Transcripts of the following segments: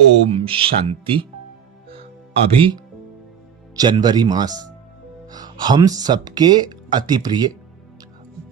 ओम शांति। अभी जनवरी मास हम सबके अति प्रिय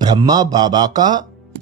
ब्रह्मा बाबा का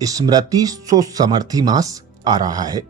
स्मृति समर्थी मास आ रहा है।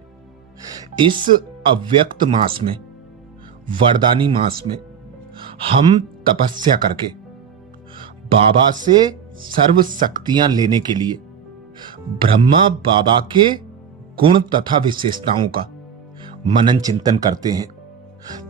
इस अव्यक्त मास में, वरदानी मास में, हम तपस्या करके बाबा से सर्व शक्तियां लेने के लिए ब्रह्मा बाबा के गुण तथा विशेषताओं का मनन चिंतन करते हैं,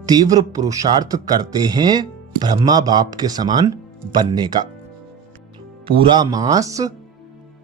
तीव्र पुरुषार्थ करते हैं ब्रह्मा बाप के समान बनने का। पूरा मास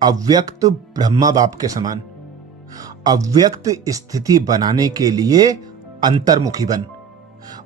अव्यक्त ब्रह्मा बाप के समान अव्यक्त स्थिति बनाने के लिए अंतर्मुखी बन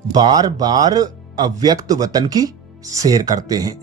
बार बार अव्यक्त वतन की सैर करते हैं,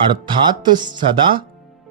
अर्थात सदा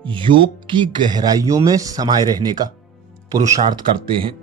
योग की गहराइयों में समाये रहने का पुरुषार्थ करते हैं,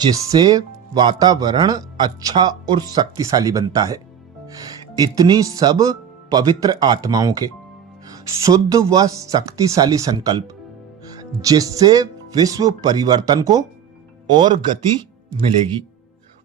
जिससे वातावरण अच्छा और शक्तिशाली बनता है। इतनी सब पवित्र आत्माओं के शुद्ध व शक्तिशाली संकल्प, जिससे विश्व परिवर्तन को और गति मिलेगी,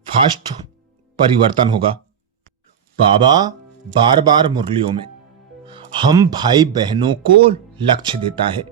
फास्ट परिवर्तन होगा। बाबा बार बार मुरलियों में हम भाई बहनों को लक्ष्य देता है,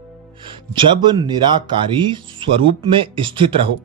जब निराकारी स्वरूप में स्थित रहो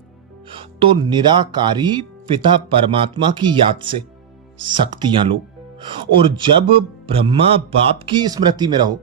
तो निराकारी पिता परमात्मा की याद से शक्तियां लो, और जब ब्रह्मा बाप की स्मृति में रहो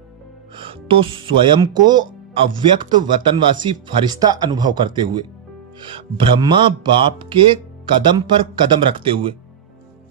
तो स्वयं को अव्यक्त वतनवासी फरिश्ता अनुभव करते हुए ब्रह्मा बाप के कदम पर कदम रखते हुए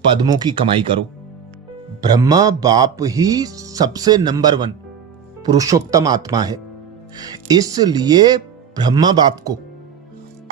पद्मों की कमाई करो। ब्रह्मा बाप ही सबसे नंबर 1 पुरुषोत्तम आत्मा है, इसलिए ब्रह्मा बाप को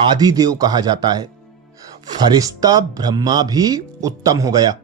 आदि देव कहा जाता है। फरिश्ता ब्रह्मा भी उत्तम हो गया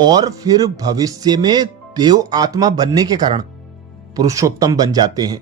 और फिर भविष्य में देव आत्मा बनने के कारण पुरुषोत्तम बन जाते हैं।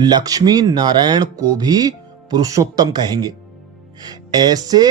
लक्ष्मी नारायण को भी पुरुषोत्तम कहेंगे। ऐसे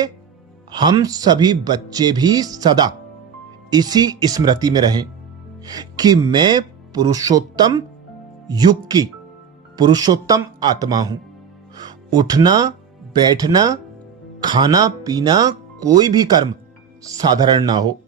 हम सभी बच्चे भी सदा इसी स्मृति में रहें कि मैं पुरुषोत्तम युग की पुरुषोत्तम आत्मा हूं। उठना, बैठना, खाना पीना, कोई भी कर्म साधारण ना हो।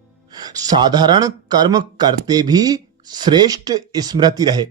साधारण कर्म करते भी श्रेष्ठ स्मृति रहे,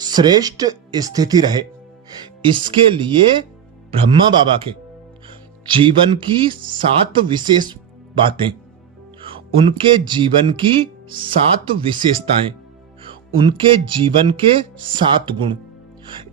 श्रेष्ठ स्थिति रहे। इसके लिए ब्रह्मा बाबा के जीवन की 7 विशेष बातें, उनके जीवन की 7 विशेषताएं, उनके जीवन के 7 गुण,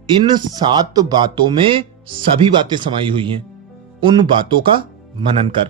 इन 7 बातों में सभी बातें समाई हुई हैं। उन बातों का मनन कर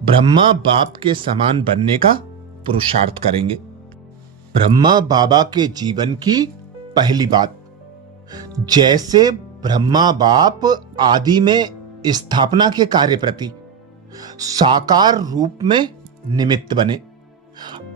ब्रह्मा बाप के समान बनने का पुरुषार्थ करेंगे। ब्रह्मा बाबा के जीवन की पहली बात, जैसे ब्रह्मा बाप आदि में स्थापना के कार्य प्रति साकार रूप में निमित्त बने।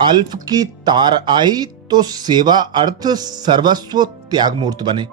अल्फ की तार आई तो सेवा अर्थ सर्वस्व त्याग मूर्त बने।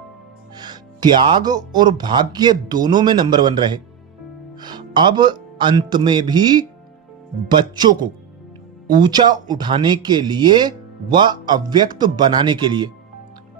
त्याग और भाग्य दोनों में नंबर 1 रहे। अब अंत में भी बच्चों को ऊंचा उठाने के लिए व अव्यक्त बनाने के लिए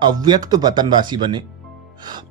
अव्यक्त वतनवासी बने।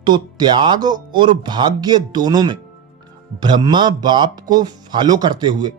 तो त्याग और भाग्य दोनों में ब्रह्मा बाप को फॉलो करते हुए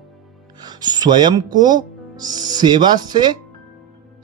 स्वयं को सेवा से,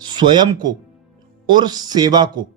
स्वयं को और सेवा को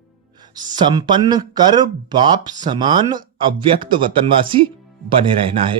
संपन्न कर बाप समान अव्यक्त वतनवासी बने रहना है।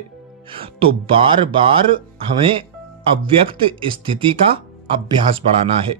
तो बार बार हमें अव्यक्त स्थिति का अभ्यास बढ़ाना है।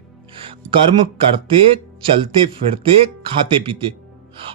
कर्म करते, चलते फिरते, खाते पीते,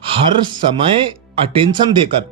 हर समय अटेंशन देकर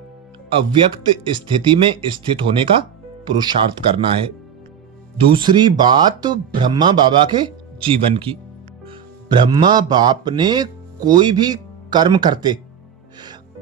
अव्यक्त स्थिति में स्थित होने का पुरुषार्थ करना है। दूसरी बात ब्रह्मा बाबा के जीवन की। ब्रह्मा बाप ने कोई भी कर्म करते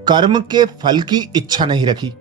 कर्म के फल की इच्छा नहीं रखी।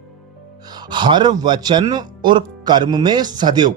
हर वचन और कर्म में सदैव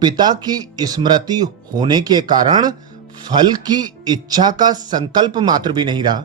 पिता की स्मृति होने के कारण फल की इच्छा का संकल्प मात्र भी नहीं रहा।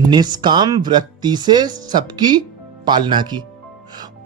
निष्काम वृत्ति से सबकी पालना की।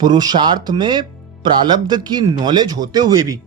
पुरुषार्थ में प्रारब्ध की नॉलेज होते हुए भी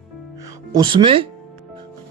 उसमें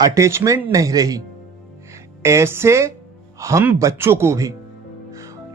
अटैचमेंट नहीं रही। ऐसे हम बच्चों को भी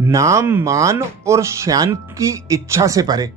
नाम, मान और शान की इच्छा से परे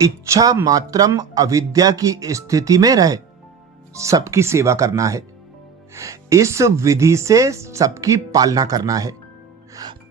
इच्छा मात्रम अविद्या की स्थिति में रह सबकी सेवा करना है। इस विधि से सबकी पालना करना है।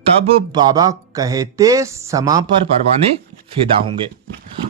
तब बाबा कहते समा पर परवाने फिदा होंगे,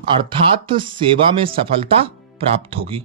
अर्थात सेवा में सफलता प्राप्त होगी।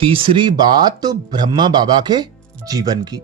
तीसरी बात ब्रह्मा बाबा के जीवन की।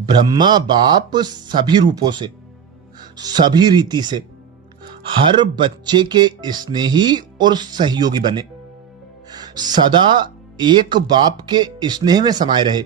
ब्रह्मा बाप सभी रूपों से, सभी रीति से हर बच्चे के स्नेही और सहयोगी बने। सदा एक बाप के स्नेह में समाये रहे।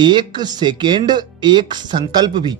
एक सेकेंड, एक संकल्प भी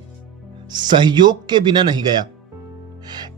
सहयोग के बिना नहीं गया।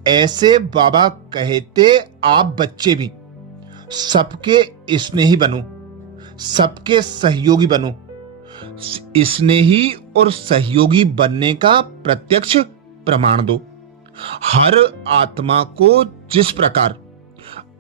ऐसे बाबा कहते आप बच्चे भी सबके स्नेही बनो, सबके सहयोगी बनो। स्नेही और सहयोगी बनने का प्रत्यक्ष प्रमाण दो। हर आत्मा को जिस प्रकार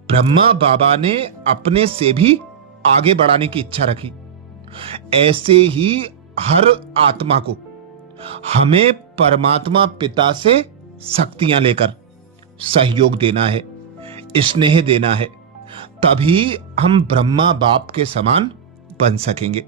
ब्रह्मा बाबा ने अपने से भी आगे बढ़ाने की इच्छा रखी, ऐसे ही हर आत्मा को हमें परमात्मा पिता से शक्तियां लेकर सहयोग देना है, स्नेह देना है। तभी हम ब्रह्मा बाप के समान बन सकेंगे।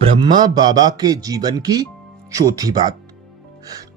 ब्रह्मा बाबा के जीवन की चौथी बात।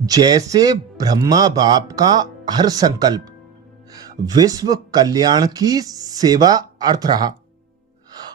जैसे ब्रह्मा बाप का हर संकल्प विश्व कल्याण की सेवा अर्थ रहा,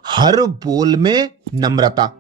हर बोल में नम्रता,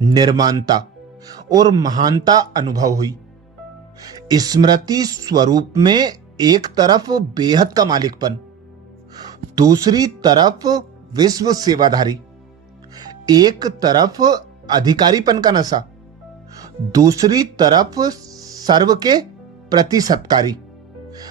निर्माणता और महानता अनुभव हुई। स्मृति स्वरूप में एक तरफ बेहद का मालिकपन, दूसरी तरफ विश्व सेवाधारी, एक तरफ अधिकारीपन का नशा, दूसरी तरफ सर्व के प्रति सत्कारी,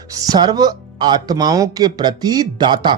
सर्व आत्माओं के प्रति दाता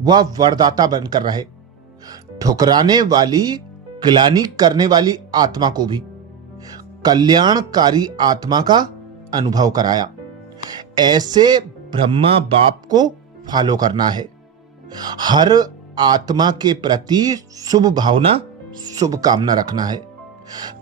व वरदाता बनकर रहे। ठुकराने वाली, ग्लानि करने वाली आत्मा को भी कल्याणकारी आत्मा का अनुभव कराया। ऐसे ब्रह्मा बाप को फॉलो करना है। हर आत्मा के प्रति शुभ भावना, शुभ कामना रखना है।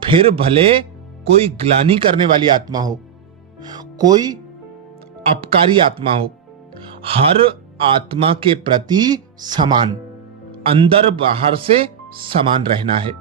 फिर भले कोई ग्लानि करने वाली आत्मा हो, कोई अपकारी आत्मा हो, हर आत्मा के प्रति समान, अंदर बाहर से समान रहना है।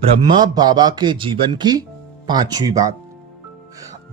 ब्रह्मा बाबा के जीवन की पांचवी बात।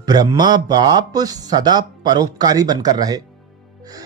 ब्रह्मा बाप सदा परोपकारी बनकर रहे,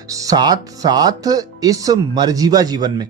साथ साथ इस मरजीवा जीवन में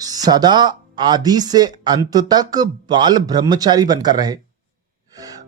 सदा आदि से अंत तक बाल ब्रह्मचारी बनकर रहे।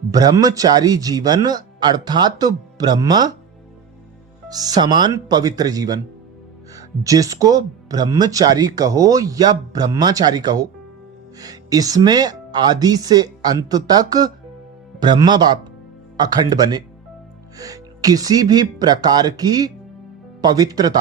ब्रह्मचारी जीवन अर्थात ब्रह्मा समान पवित्र जीवन, जिसको ब्रह्मचारी कहो या ब्रह्माचारी कहो, इसमें आदि से अंत तक ब्रह्मा बाप अखंड बने। किसी भी प्रकार की पवित्रता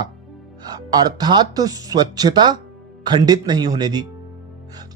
अर्थात स्वच्छता खंडित नहीं होने दी,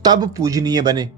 तब पूजनीय बने।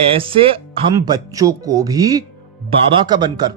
ऐसे हम बच्चों को भी बाबा का बनकर,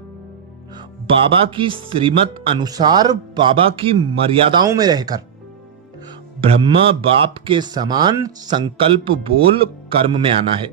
बाबा की श्रीमत अनुसार, बाबा की मर्यादाओं में रहकर ब्रह्मा बाप के समान संकल्प बोल कर्म में आना है।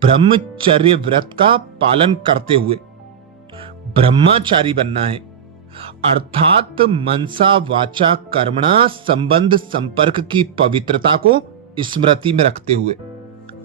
ब्रह्मचर्य व्रत का पालन करते हुए ब्रह्मचारी बनना है, अर्थात मनसा वाचा कर्मणा संबंध संपर्क की पवित्रता को स्मृति में रखते हुए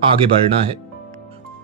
आगे बढ़ना है।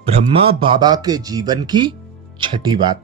ब्रह्मा बाबा के जीवन की छठी बात।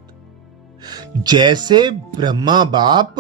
जैसे ब्रह्मा बाप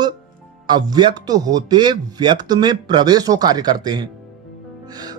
अव्यक्त होते व्यक्त में प्रवेश हो कार्य करते हैं,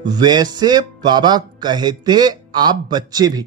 वैसे बाबा कहते आप बच्चे भी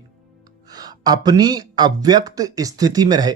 अपनी अव्यक्त स्थिति में रहे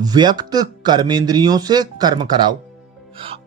व्यक्त कर्मेंद्रियों से कर्म कराओ,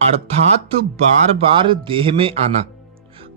अर्थात बार बार देह में आना,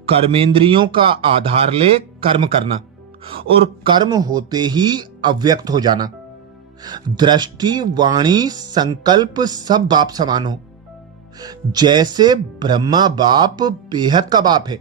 कर्मेंद्रियों का आधार ले कर्म करना और कर्म होते ही अव्यक्त हो जाना। दृष्टि, वाणी, संकल्प सब बाप समान हो। जैसे ब्रह्मा बाप बेहद का बाप है,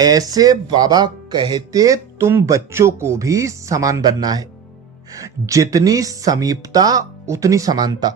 ऐसे बाबा कहते तुम बच्चों को भी समान बनना है। जितनी समीपता उतनी समानता।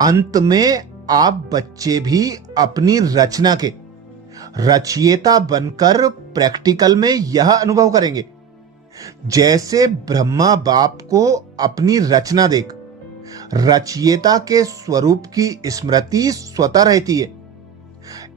अंत में आप बच्चे भी अपनी रचना के रचयिता बनकर प्रैक्टिकल में यह अनुभव करेंगे, जैसे ब्रह्मा बाप को अपनी रचना देख रचयिता के स्वरूप की स्मृति स्वतः रहती है।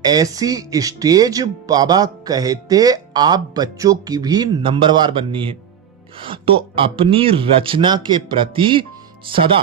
ऐसी स्टेज बाबा कहते आप बच्चों की भी नंबरवार बननी है, तो अपनी रचना के प्रति सदा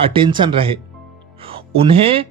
अटेंशन रहे। उन्हें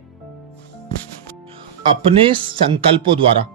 अपने संकल्पों द्वारा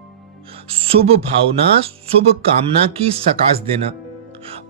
शुभ भावना, शुभ कामना की सकाश देना,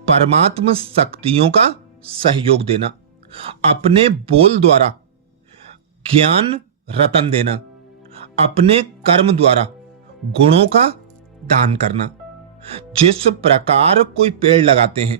परमात्म शक्तियों का सहयोग देना, अपने बोल द्वारा ज्ञान रतन देना, अपने कर्म द्वारा गुणों का दान करना। जिस प्रकार कोई पेड़ लगाते हैं,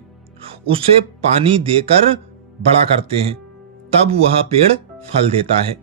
उसे पानी देकर बड़ा करते हैं, तब वह पेड़ फल देता है।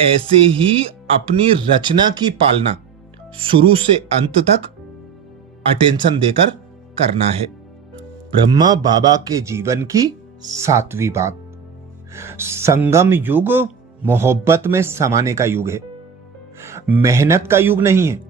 ऐसे ही अपनी रचना की पालना शुरू से अंत तक अटेंशन देकर करना है। ब्रह्मा बाबा के जीवन की 7वीं बात, संगम युग मोहब्बत में समाने का युग है। मेहनत का युग नहीं है,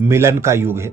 मिलन का युग है।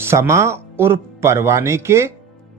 समा और परवाने के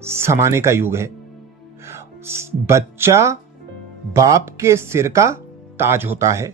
समाने का युग है। बच्चा बाप के सिर का ताज होता है,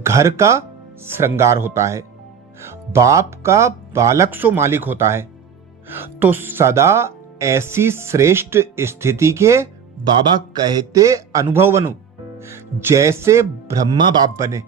घर का श्रृंगार होता है। बाप का बालक सो मालिक होता है। तो सदा ऐसी श्रेष्ठ स्थिति के बाबा कहते अनुभव बनो जैसे ब्रह्मा बाप बने।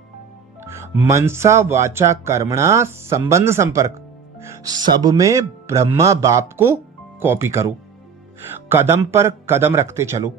मनसा वाचा कर्मणा संबंध संपर्क सब में ब्रह्मा बाप को कॉपी करो। कदम पर कदम रखते चलो।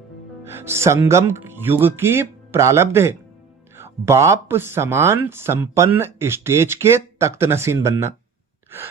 संगम युग की प्रारब्ध है बाप समान संपन्न स्टेज के तख्त नसीन बनना।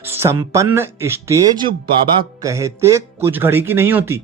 संपन्न स्टेज बाबा कहते कुछ घड़ी की नहीं होती।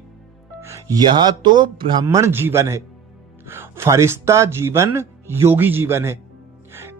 यह तो ब्राह्मण जीवन है, फरिश्ता जीवन, योगी जीवन है।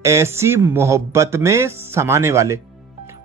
ऐसी मोहब्बत में समाने वाले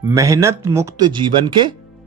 मेहनत मुक्त जीवन के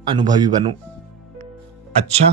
अनुभवी बनो। अच्छा,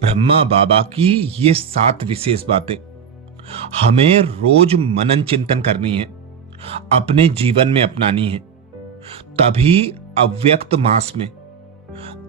ब्रह्मा बाबा की ये 7 विशेष बातें हमें रोज मनन चिंतन करनी है, अपने जीवन में अपनानी है। तभी अव्यक्त मास में,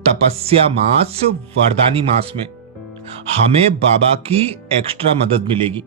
तपस्या मास, वरदानी मास में हमें बाबा की एक्स्ट्रा मदद मिलेगी।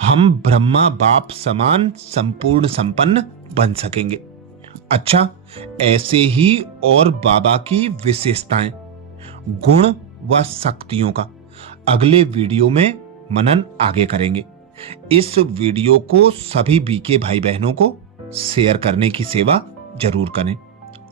हम ब्रह्मा बाप समान संपूर्ण संपन्न बन सकेंगे। अच्छा, ऐसे ही और बाबा की विशेषताएं, गुण व शक्तियों का अगले वीडियो में मनन आगे करेंगे। इस वीडियो को सभी बीके भाई बहनों को शेयर करने की सेवा जरूर करें।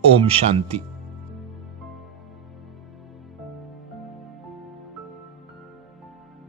ओम शांति।